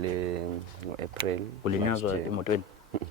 ngalimali ngo-April ulinyazwa emotweni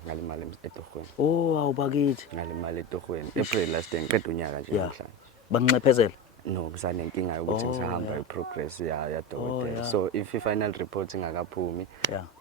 ngalimali etohweni oh awubakithi ngalimali etohweni April last year ngiqeda unyaka nje namhlanje bangincephezela no kusanenkinga yokuthi ngisahamba i-progress ya dokotela so if i-final report ingakaphumi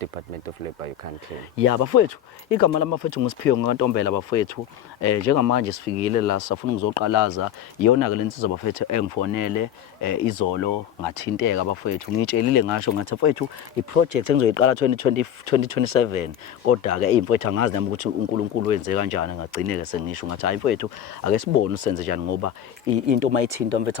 Department of Labour you can't claim ya bafowethu igama lamafethu nguSiphiwe ngaNtombela bafowethu njengamanje sifikile la safuna ukuzoqalaza iyona ke lensizwa bafethu engifonele izolo ngathinteka bafowethu ngitshelile ngasho ngathi bafowethu iproject engizoyiqala 2027 kodwa ke imfowethu angazi nami ukuthi uNkulunkulu wenze kanjani ngagcineke sengisho ngathi hayi mfowethu ake sibone usenze njani ngoba into mayithinta mfethu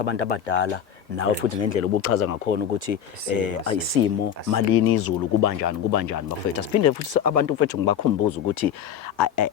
abantu abadala nawe futhi ngendlela obuchaza ngakhona ukuthi ayisimo malini izulu kuba njani bafethu asiphinde futhi abantu mfethu ngibakhumbuza ukuthi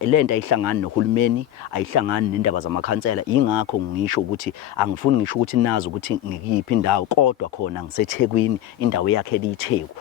lento ayihlangani nohulumeni ayihlangani nendaba zamakhansela ingakho ngisho ukuthi angifuni ngisho ukuthi nazi ukuthi ngikiphi indawo kodwa khona ngiseThekwini indawo yakhe liTheku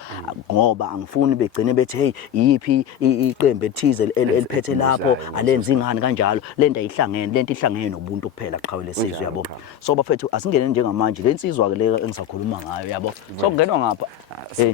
ngoba angifuni begcine bethi hey yipi iqembu ethize eliphethe lapho alenzi ingani kanjalo lento ihlangene nobuntu kuphela qhawele sizwe yabo so bafethu asingene njengamanje lensizwa ke le engisakhuluma ngayo yabo so kungenwa ngapha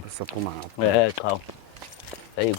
sophuma ngapha cha hey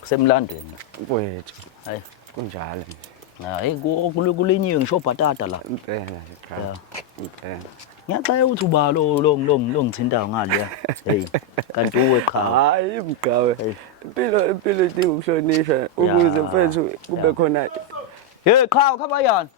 kusemlandweni mfowethu hayi kunjalo hayi kulinyiwe ngisho bhatata la impela nje cha impela ngiyaxaya ukuthi uba lo ngithintayo ngale hey kanti uwe cha hayi mgawe impilo idinga ukuhlonishwa ukuze mfethu kube khona hey cha khabayani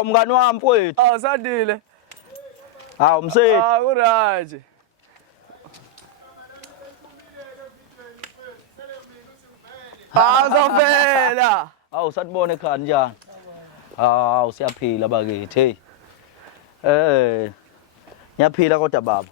umngani wami mfowethu sandile umsethi kuraje Azovela satibona ekhaya njani siyaphila bakithi hey ngiyaphila kodwa baba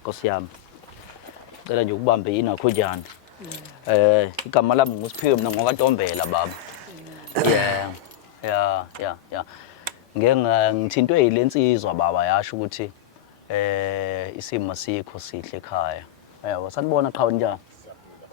Nkosi yami cela nje ukubambe yini akho njani igama lami nguSiphiwe mina ngokwaNtombela baba yeah ngithintwe yilensizwa baba yasho ukuthi isimo sikho sihle ekhaya yabo sanibona qhawe njani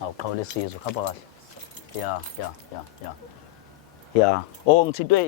awuqhawe lesizwe khapha kahle ya ngithintwe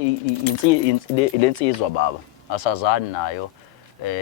lensizwa baba asazani nayo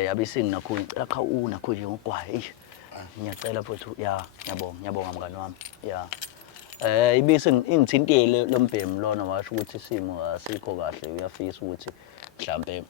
yabisi nginakhulu ngicela qha unakho nje ngogwaye ngiyacela futhi ngiyabonga mngani wami ibisi ingithintile lombhemu lona washo ukuthi isimo asikho kahle uyafisa ukuthi mhlambe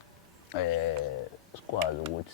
sikwazi ukuthi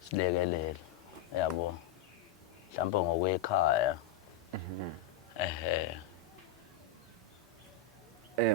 silekelele yabo mhlawumbe ngokwekhaya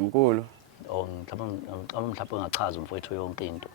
mkhulu mhlawumbe ngachaza umfowethu yonke into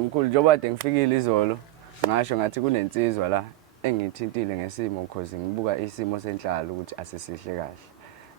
mkhulu njengoba kade ngifikile izolo ngasho ngathi kunensizwa la engithintile ngesimo because ngibuka isimo senhlalo ukuthi asisihle kahle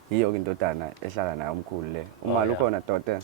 yiyo ke indodana ehlala nayo umkhulu le uma lukhona doda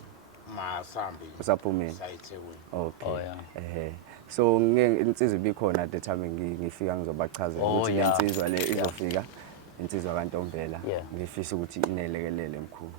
masambi usaphumile sayiThekwini okay so insizwa ibikhona at the time ngifika ngizobachazela ukuthi insizwa le izofika insizwa kaNtombela ngifisa ukuthi inelekelele mkhulu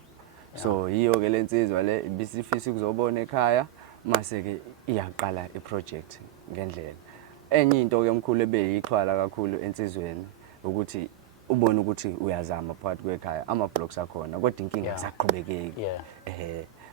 so yiyo ke lensizwa le ibisifisa ukuzobona ekhaya mase ke iyaqala iproject ngendlela enye into ke mkhulu ebeyixhwala kakhulu ensizweni ukuthi ubone ukuthi uyazama phakathi kwekhaya ama blocks akhona kodwa inkinga isaqhubekeki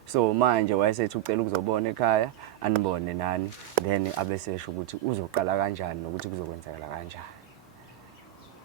so manje wayesethi ucela ukuzobona ekhaya anibone nani then abesesho ukuthi uzoqala kanjani nokuthi kuzokwenzakala kanjani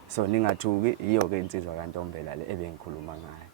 so ningathuki iyo ke insizwa kaNtombela le ebengikhuluma ngayo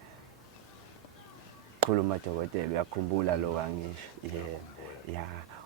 khuluma dokotela uyakhumbula lo kangisho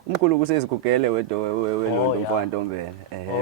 umkhulu kusezigugele welondo mfowakaNtombela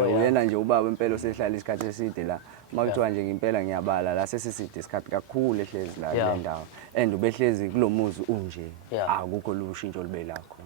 uyena nje ubaba impela osehlala isikhathi eside la makuthiwa nje ngempela ngiyabala la sesiside isikhathi kakhulu ehlezi la le ndawo and ubehlezi kulomuzi unje akukho lushintsho libe lakho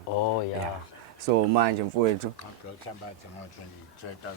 so manje mfowethu mhlambathi ngo-2018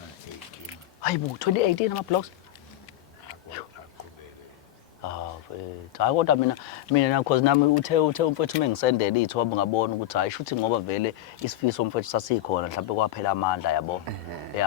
hayibo 2018 ama blocks hayi kodwa mina because nami uthe umfowethu mengisendele ithoba ngabona ukuthi hayi shuthi ngoba vele isifiso umfowethu sasikhona mhlawumbe kwaphela amandla yabo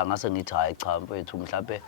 ngase ngithi hayi cha mfowethu mhlawumbe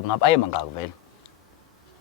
kungaba ayema ngaka vele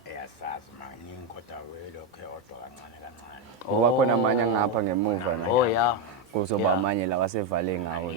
eyasazi maningi kodwa welokho odwa kancane wakhona amanye ngapha ngemuva na kuzoba amanye la wasevale ngawo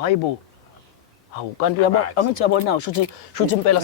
hayibo hawu kanti yaba angithi yabona shuthi impela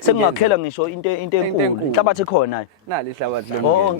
sengingakhela ngisho into enkulu inhlabathi khona nali ihlabathi lo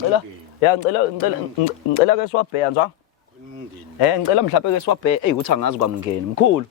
ngicela ke siwabheya nzwa umndeni ngicela mhlawumbe ke siwabhe ukuthi angazi kwamngeni mkhulu.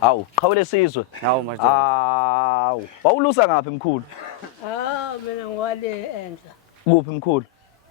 Hawu, qhawele sizwe. Hawu madoda. Hawu, wawulusa ngaphi mkhulu? Mina ngwale enhla. Kuphi mkhulu?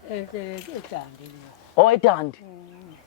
Edandi. Oh, eDandi.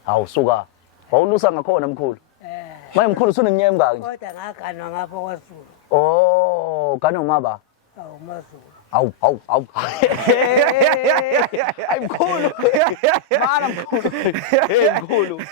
Hawu, suka. Wawulusa ngakhona mkhulu. Manje mkhulu usuneminyaka emingaki? Kodwa ngaganwa ngapha kwaZulu. Oh, kanomaba. Awu maZulu. Hawu. Ay mkhulu. Mala mkhulu. Mkhulu.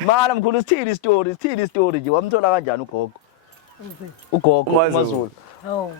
Mala mkhulu sithini story nje wamthola kanjani ugogo? Ugogo uMaZulu. Awu.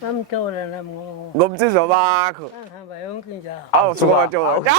Namthola nami Ngomsizwa bakho. ngihamba yonke njalo. Awu suka madoda.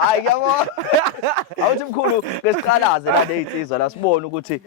Hayi ngiyabona. Awuthi mkhulu ngesiqalaze la lezinsizwa la sibone ukuthi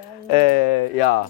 ya.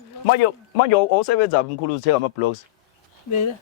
Manje awusebenza mkhulu uthenga ama blogs. Mina?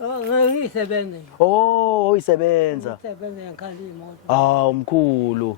Ngisebenza. Oh, uyisebenza. Ngisebenza ngikhanda imoto. Hawu mkhulu.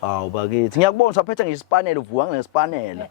Hawu bakithi. Ngiyakubona usaphethe ngesipanela uvuka ngesipanela.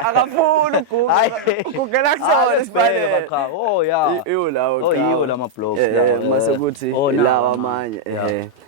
Akafuni uguga. Ugugela kusona isipanela. Cha. Oh ya. Iyo lawo. Oh yiyo lama blogs. Mase kuthi lawa amanye.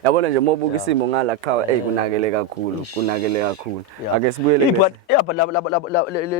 Yabona nje mobuka isimo ngala qhawa kunakele kakhulu. Ake sibuyele ke. Yapha la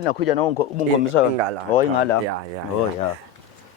nakhuja nonke ubungomisa. Oh ingala. Oh ya.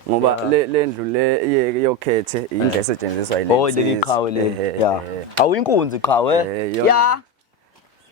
Ngoba le ndlu le yokhethe indle esetshenziswa ile. Oh leli qhawe le. Ya. Awu inkunzi qhawe. Ya.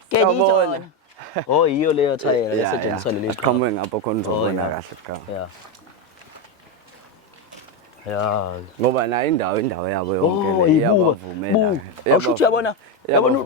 Keditona. Oh yiyo leyo thayela esetshenziswa leli qhawe. Qhamuke ngapha khona uzobona kahle qhawe. Ya. Ya. Ngoba na indawo yabo yonke le iyabavumela. Awushuthi yabona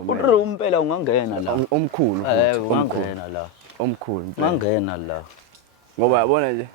uroom impela ungangena la. Omkhulu. Ungangena la. Omkhulu. Ungangena la. Ngoba yabona nje.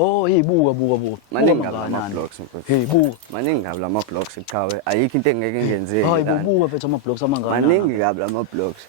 Oh buka. Maningi ama blocks mfowethu. Hey buka. Maningi kabi lama blocks qhawe. Ayikho into engeke ingenzeki. Hayi buka mfethu ama blocks amangana. Maningi kabi lama blocks.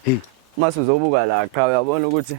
Mase uzobuka la qhawe yabona ukuthi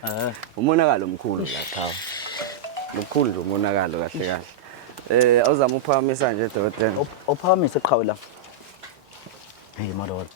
umonakalo omkhulu la qhawe. Mkhulu nje umonakalo kahle. Awuzama uphakamisa nje dokotela. Uphakamise qhawe la. Hey madoda.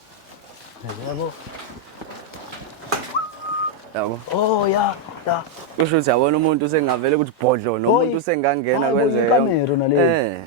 Yabo. Oh ya. Kusho ukuthi yabona umuntu usengavele ukuthi bhodlo nomuntu usengangena kwenzeka. Ikamera nale.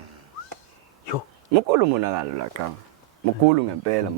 Yo, mkhulu umonakalo la qhawe. Mkhulu ngempela.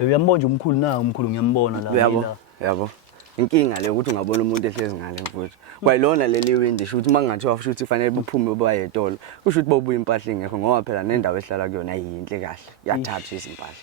Uyambona nje umkhulu na umkhulu ngiyambona la. Yabo. Inkinga le ukuthi ungabona umuntu ehlezi ngale mfowethu. Kwayilona leli window sho ukuthi mangathiwa futhi kufanele buphume baye etolo. Kusho ukuthi bobuya impahla ingekho ngoba phela nendawo ehlala kuyona ayinhle kahle. Yathatha izimpahla.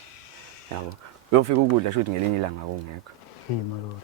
Yabo. Uyofika ukudla sho ukuthi ngelinye ilanga kungekho. Hey madoda.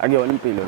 Akuyona impilo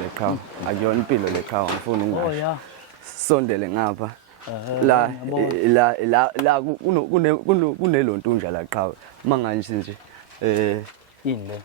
le qhawe ngifuna ungasho. Oh ya. Sondele ngapha. La kunelontunja la qhawe. Manganje nje Yini le?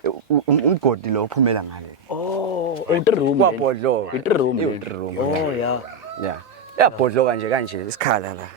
Umgodi lo uphumela ngale. Oh, i-room. Kwabhodlo. I-room. Oh ya. Yeah. Yabhodloka nje kanje isikhala la.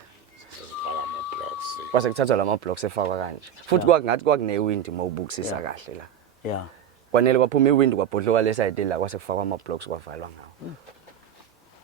Kwase kuthathwa lama blocks efakwa kanje. Futhi kwakungathi kwakunewindi mawubukisisa kahle la. Yeah. Kwanele kwaphuma iwindi kwabhodloka le side la kwase kufakwa ama blocks kwavalwa ngawo.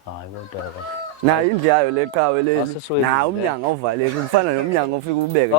Hayi kodwa. Na indlu yayo le qhawe leli. Na umnyango ovaleki kufana nomnyango ofika ubeke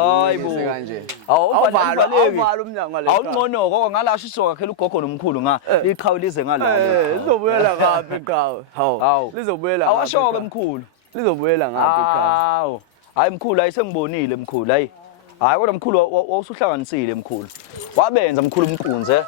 kanje. Awuvala umnyango le. Awungconoko ngalasho isoka khela ugogo nomkhulu liqhawe lize ngala. Lizobuyela ngaphi iqhawe? Hawu. Lizobuyela ngaphi? Awashoke mkhulu. Lizobuyela ngaphi iqhawe? Hawu. Hayi mkhulu ayisengibonile mkhulu hayi. Hayi kodwa mkhulu wawusuhlanganisile mkhulu. Wabenza mkhulu umqunze.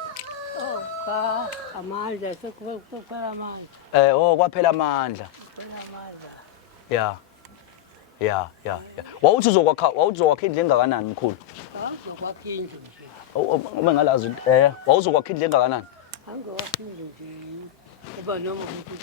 Amandla sekuphela amandla. Kwaphela amandla. Ya. Wawuthi uzokwakha indlu engakanani mkhulu? Uzokwakha indlu nje. Ube ngalazi wawuzokwakha indlu engakanani? Angiwakha indlu nje. Kuba noma ukuthi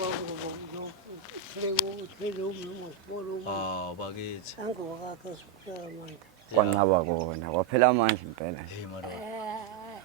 bakithi. angiwakha siphela amandla. Kwanqaba kona waphela amandla impela. Hey mara.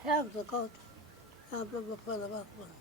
Yakuzokauthi. Abafana bakhona.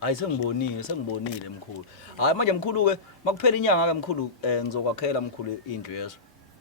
Hayi sengibonile mkhulu. Hayi manje mkhulu ke makuphela inyanga ke mkhulu ngizokwakhela mkhulu indlu yeso.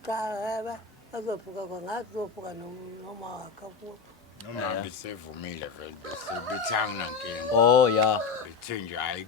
Cha azophuka kwangathi uzophuka noma wakhafu. noma bisevumile vele besibithanga nankinga. Oh ya. Bithe nje hayi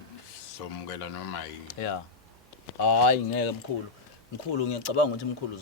somukela noma yini. Ya. Hayi ngeke mkhulu ngiyacabanga ukuthi mkhulu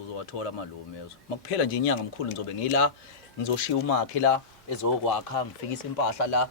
uzowathola amalume yeso. Makuphela nje inyanga mkhulu ngizobe ngila ngizoshiya umakhe la ezokwakha ngifikisa impahla la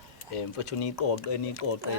mfethu niqoqe nifake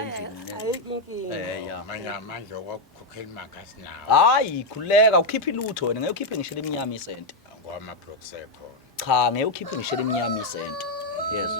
endlini. Ayikho inkinga. Ya. Manje okwakhokhela imali asinawo. Hayi khuleka ukhipha ilutho wena ngeke ukhiphe ngisho lemnyama isente. Ngoma blocks ekhona. cha ngeke ngishele imnyama isente yes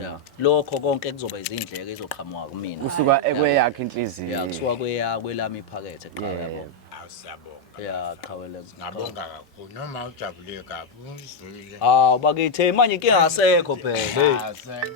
yeah lokho konke kuzoba izindleke ezoqhamuka kumina usuka ekweyakhe yeah inhliziyo kusuka kwelami iphakethe cha yabo Awusabonga. yeah qhaweleza Ngabonga kakhulu noma ujabule kabi uzwile. bakithe manje inkinga asekho phela hey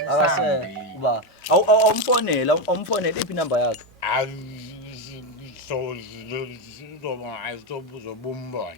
akase uba awumfonela iphi number yakhe Uzobumbona.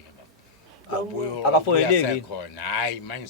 Akafoneleki? Khona hayi manje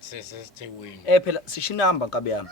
sesithewini. phela sisho inamba nkabi yami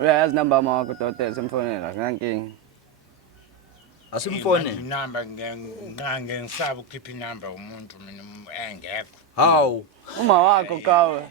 uyayazi namba wakho dotela semfonela ngankingi asimfone Inamba ngisaba ukukhipha inamba umuntu mina engekho. hawu uma wakho kawe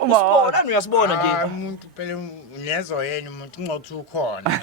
usibona uyasibona nje Umuntu phela unezo yena umuntu ngothi ukhona.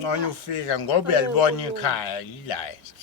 Noma ufika ngoba uyalibona ikhaya yila.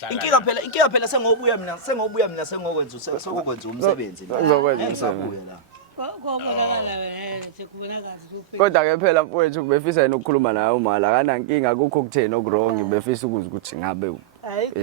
inkinga phela sengobuya mina sengokwenza umsebenzi uzokwenza umsebenzi la Kwabonakala wena sekubonakala ukuthi kodwa-ke phela mfowethu befisa yena ukukhuluma naye umali akanankinga kukho okutheni okurongi befisa ukuze ukuthi ngabe ayikho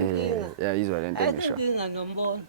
yayizwa le nto engisho inkinga nombono.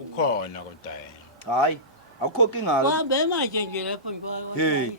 Ukhona kodwa yena. hayi awukho kinga Wabe manje nje lapho hey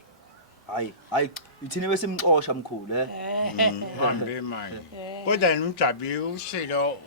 hayi ithini besimxosha mkhulu Hambe manje. Kodwa yena uJabi ushilo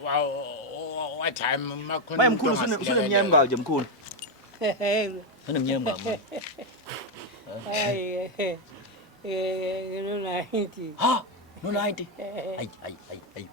wathi makhona. maye mkhulu usunemnyama ngayo nje mkhulu Hey. unemnyama ngayo Hayi no 90. ha no 90 hayi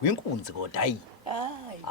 uyinkunzi kodwa hayi Hayi.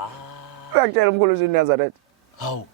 uyakutshela umkhulu uNazaretha hawu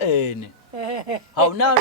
ene hawu nami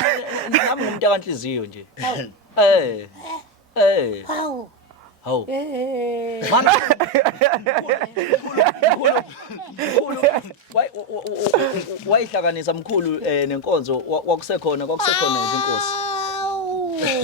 ngumuntu akanhliziyo nje Hawu. hawu Eh. mama wayihlanganisa mkhulu nenkonzo kwakusekhona inkosi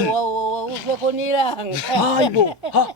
Wow, usekhonilanga. hayibo ha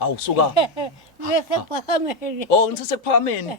awusuka Lesephakameni. ngisesephameni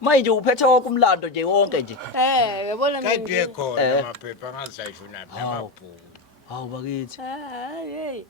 manje uphethe wonke umlando nje wonke nje Yabona Kanti ekhona amaphepha angazayisho naphi namabhuku. hawu bakithi Hey.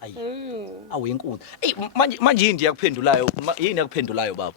ayi awuyinkunzi manje yini yakuphendulayo yini yakuphendulayo baba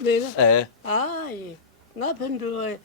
Mina? Hayi. Ngaphendula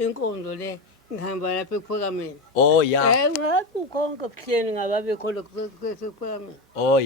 inkonzo le ngihamba lapha ephakameni. ya Lapho konke kuhleni ngababe khona kusephakameni.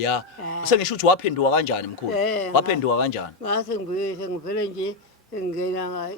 ya sengisho ukuthi waphenduka kanjani mkhulu waphenduka kanjani Ngase ngivele nje ngena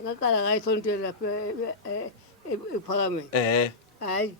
ngaqala ngayisontela lapha ephakameni. Hayi.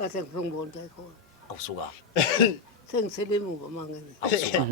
Ngase ngibona khona. awusuka Sengisele emuva mangene. awusuka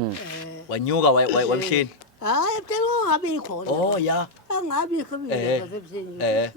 wanyuka wamshini Hayi phela ungabi khona. ya Angabikho mina ngasebuhleni.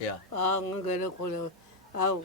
ya Ngingena khona. Hawu.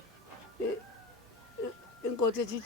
Inkosi ethi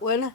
wena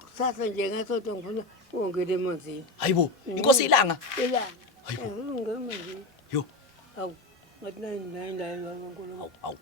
kusasa nje ngesonto ngifuna ungene emanzini. hayibo inkosi ilanga Ilanga. Hayibo. Ungene emanzini. yo Hawu. Ngathi nayi wankulunkulu. awu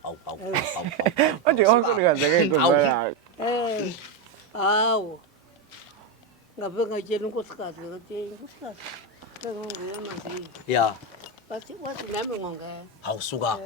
manje onkulukazi-ke inkonzo yakhe Hawu. Ngabe ngatshela unkosikazi ngathi inkosikazi sengongena emanzini. ya Wathi nami ngongena. awusuka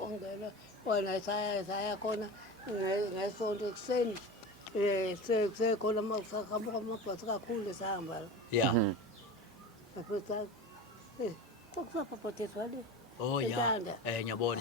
Ongena wena saya khona ngesonto ekuseni sekhona makusahamba kwamabhasi kakhulu esahamba la ya ngaphetha kokusaphaphothiswa le ya Entanda. ngiyabona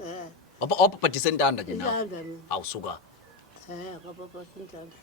eh waphaphethisa entanda nje nawe Intanda mina awusuka kaphaphotha intanda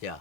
ya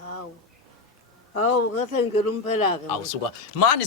hawu ngase ngena umphela ke awusuka mani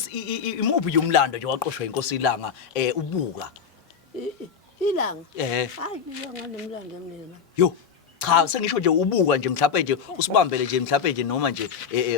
imuphi yomlando nje waqoshwa inkosi ilanga ubuka ilanga hayi ngiyanemlando emnene yo cha sengisho nje ubuka nje mhlawumbe nje usibambele nje mhlawumbe nje noma nje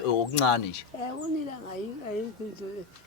okuncane nje unilanga ayikho into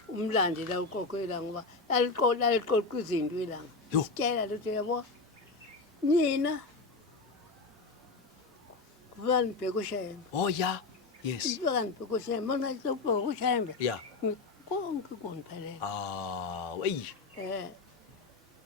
umlando la uqoqela ngoba laliqoqa izinto ilanga sitshela lutho yabo nina kubani bhekushembe ya yes kubani bhekushembe mana bhekushembe ya konke koniphelele eyi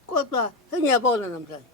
kodwa sengiyabona namhlanje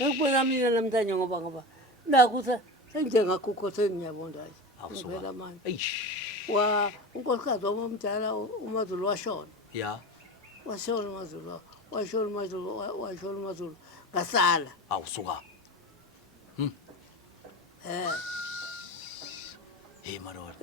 ngikubona mina namhlanje ngoba nakusa senjengakukho sengiyabona nje awusuka manje unkosikazi wamamdala uMazulu washona ya washona uMazulu ngasala awusuka Hey madoda.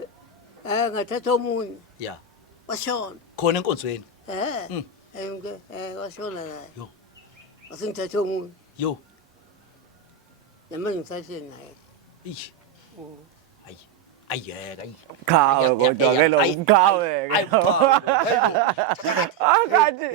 Ngathatha omunye Yeah. washona. Khona enkonzweni. Washona naye. Yo. Asingithatha omunye. Yo. Yamanje ngisashile naye. Ish. Hayi. Ayeka ayi. Khawe kodwa ke lo ukhawe. Akathi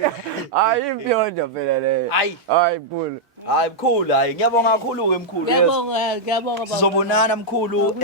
ayimpiyonja phela le. Hayi mkhulu. Hayi mkhulu hayi ngiyabonga kakhulu ke mkhulu. Ngiyabonga baba. Sizobonana mkhulu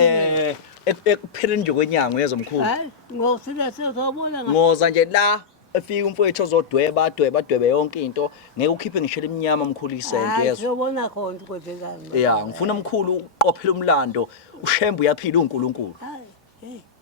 ekupheleni nje kwenyanga uyezwa mkhulu. Hayi ngosina sizobona Ngoza nje la efika umfowethu ozodweba adwebe yonke into ngeke ukhiphe ngishela eminyama mkhulu isento yezwa. Sizobona khona kwenzekani. Yeah ngifuna mkhulu uqophela umlando ushembe uyaphila uNkulunkulu.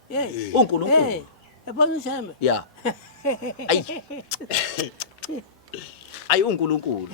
Hey. uNkulunkulu. Yabona ushembe? Yeah. Ayi uNkulunkulu.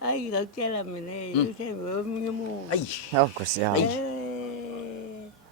Hayi ngakutshela mina ushembe omunye umuntu. Ayi. Hawu Nkosi yami.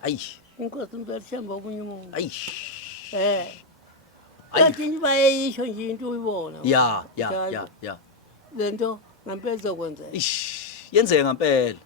Ayi. Inkosi umuntu ushembe omunye umuntu. Ayi. Kanti nje bayisho nje into uyibona. Yeah. Lento ngempela izokwenzeka. Ish. Yenzeke ngempela.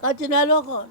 Kanti nalokho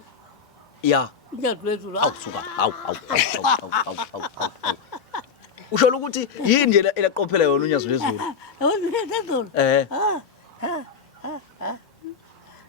Yeah. Ngiyadlezula. Awusuka. Awu. Usho ukuthi yini nje elaqophela yona unyazo lezulu? Ngiyadlezula.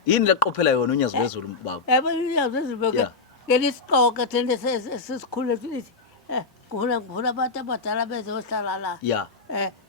Yini laqophela yona unyazo lezulu baba? Yabona unyazo lezulu ngelisiqoka thende sesikhule sithi ngifuna abantu abadala bezohlala la. Yeah.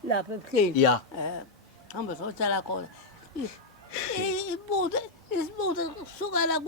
Lapha ebuhleni. Yeah. Hamba sohlala khona. Isibuze kusukela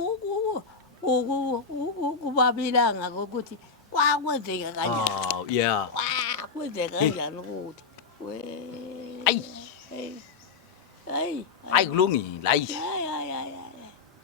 kubabilanga ukuthi kwakwenzeka kanjani. Oh, yeah. Kwenzeka kanjani ukuthi Hayi kulungile.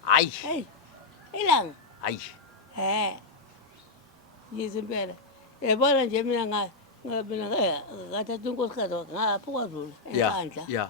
Hayi. Ilanga. Hayi. Yizimpela. Yabona nje mina ngathatha unkosikazi wakhe ngapha kwaZulu enkandla. Yeah.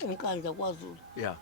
Enkandla kwaZulu. Yeah.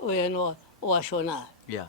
Oyena owashona. Yeah.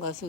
Ngase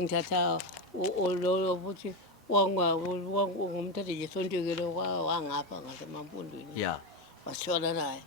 ngithatha lo futhi wangumthatha nje sontekele wangapha ngasemapondweni. Yeah. Washona naye.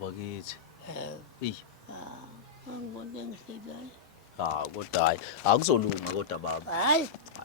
Bakithi. Ngibona ngisezayo. Kodwa hayi akuzolunga kodwa baba.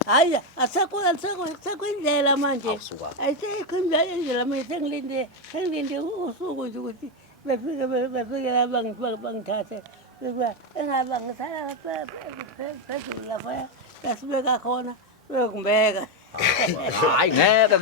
Hayi asekho indlela manje. Awusuka. Ayisekho indlela manje sengilinde usuku nje ukuthi befike la bangithathe. Engaba ngisala phezulu lapha yasibeka khona bekumbeka. Hayi ngeke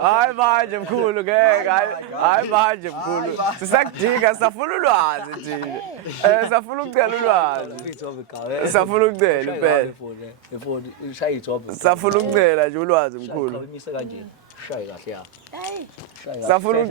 Hayi manje mkhulu ngeke hayi manje mkhulu sisakudinga safuna ulwazi thina safuna ukucela ulwazi safuna ukucela impela safuna ukucela nje ulwazi mkhulu shayi kahle ya safuna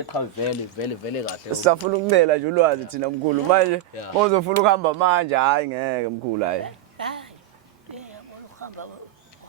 vele kahle safuna ukucela nje ulwazi thina mkhulu manje uzofuna ukuhamba manje hayi ngeke mkhulu hayi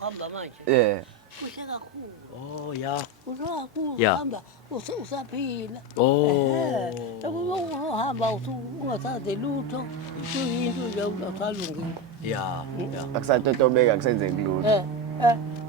Hamba manje. Yeah. Kuhle kakhulu. Oh yeah. Kuhle kakhulu hamba usaphila. Uhamba ungasazi lutho. Into nje ungathalungile. Yeah. Akusantotobeka kusenzeki lutho.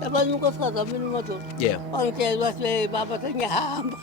Abanye unkosikazi wami umadoda. Yeah. Angitshela sibe baba sengiyahamba.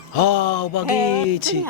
Bakithi.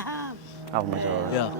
Awu madoda. Yeah.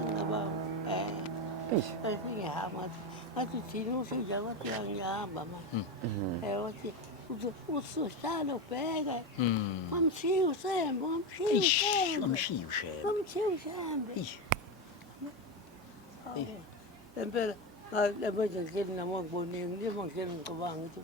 Sengiyahamba. Athi thina usenjani wathi ngiyahamba manje. Wathi usuhlala ubheke. Ngamshiya uSembo, Ngamshiya uSembo. Impela manje ngihleli nami ngibonile ngilima ngihleli ngicabanga ukuthi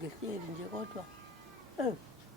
ngihleli nje kodwa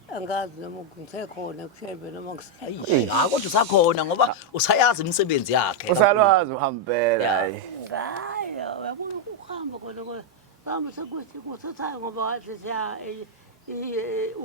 angazi noma ngisekhona kushembe noma ngisayi. Kodwa usakhona ngoba usayazi imisebenzi yakhe. Usalwazi uhambela hayi. Ngayo uyabona ukuhamba khona hamba sekuthi kusathayo ngoba wathi siya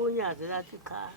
unyaze lathi cha.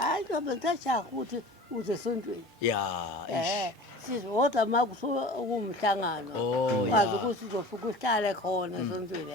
Hayi ngoba ngisasha ukuthi uze sontweni. Yeah. Sizodwa makuso kumhlangano. Wazi ukuthi sizofika uhlale khona sontweni.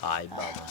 Hayi baba.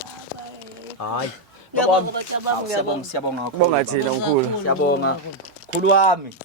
Hayi. Siyabonga kakhulu. Bonga thina mkhulu. Siyabonga. Mkhulu wami.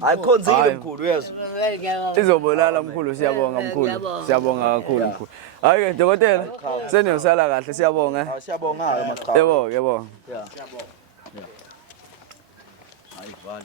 Ayikhonzile mkhulu uyezwa. Izobonana mkhulu siyabonga mkhulu. Siyabonga kakhulu mkhulu. Hayi ke dokotela seniyosala kahle siyabonga. Siyabonga maqhawe. Yebo. Siyabonga. Hayi vale.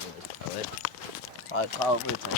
Cha mfethu.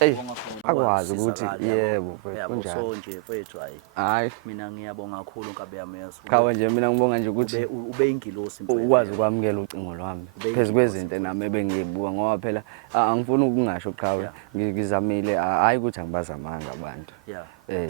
Eyi, Ngiyabonga for akwazi ngoba ukuthi sisizakala, yebo yabo. mfethu, Yabo, kunjalo. so nje mfethu hayi. Hhayi, Mina ngiyabonga kakhulu Nkabi yami yasuke. qhawe nje mina ngibonga nje ukuthi Ube ingilosi mfethu. ukwazi ukwamukela ucingo lwami phezu kwezinto nami ebengiyibuka ngoba phela angifuni ukungasho qhawe Yeah. ngizamile hhayi ukuthi angibazamanga abantu Yeah.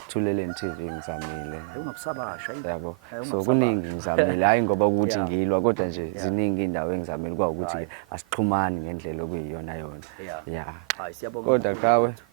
Thuleleni TV ngizamile Ungabusabasha. yabo Hayi, so ungabusabasha. kuningi ngizamile hhayi ngoba ukuthi Yeah. ngilwa kodwa nje ziningi iy'ndawo engizamile kwawukuthi Right. asixhumani ngendlela okuyiyona yona Yeah. ya Hayi siyabonga. kodwa kakhulu qhawe mfethu.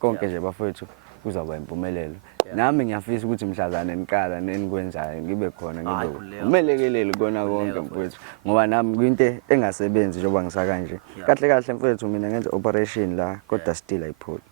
konke Yeah. nje bafowethu kuzawuba impumelelo Yeah. nami ngiyafisa ukuthi mhlazane niqala nenikwenzayo ngibe khona Hayi, ngibe khululeka. umelekeleli kona konke Khululeka, mfowethu ngoba nami kwinto engasebenzi njengoba ngisakanje Yeah. kahle kahle mfowethu mina ngenza operation la kodwa still ayipholi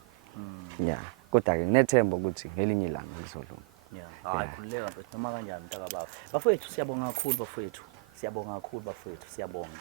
ya kodwa-ke nginethemba ukuthi ngelinye ilanga ngizolunga Yeah. Hayi khululeka mfethu noma kanjani mntakababa. Bafowethu siyabonga kakhulu bafowethu. Siyabonga kakhulu bafowethu. Siyabonga.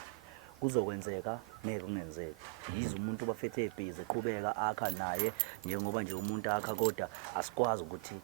Kuzokwenzeka ngeke kungenzeki. Yize umuntu bafethe ebhizi eqhubeka akha naye njengoba nje umuntu akha kodwa asikwazi ukuthi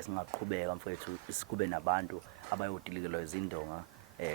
singaqhubeka mfethu sikube nabantu abayodilikelwa izindonga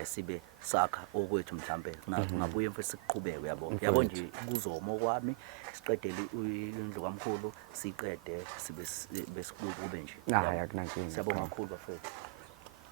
sibe sakha okwethu mhlambe ngabuye mfethu siqhubeke yabo nje kuzomo kwami siqedele indlu kamkhulu siqede sibe besikube nje hayi akunankinga siyabonga kakhulu bafethu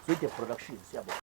Sweet Production siyabonga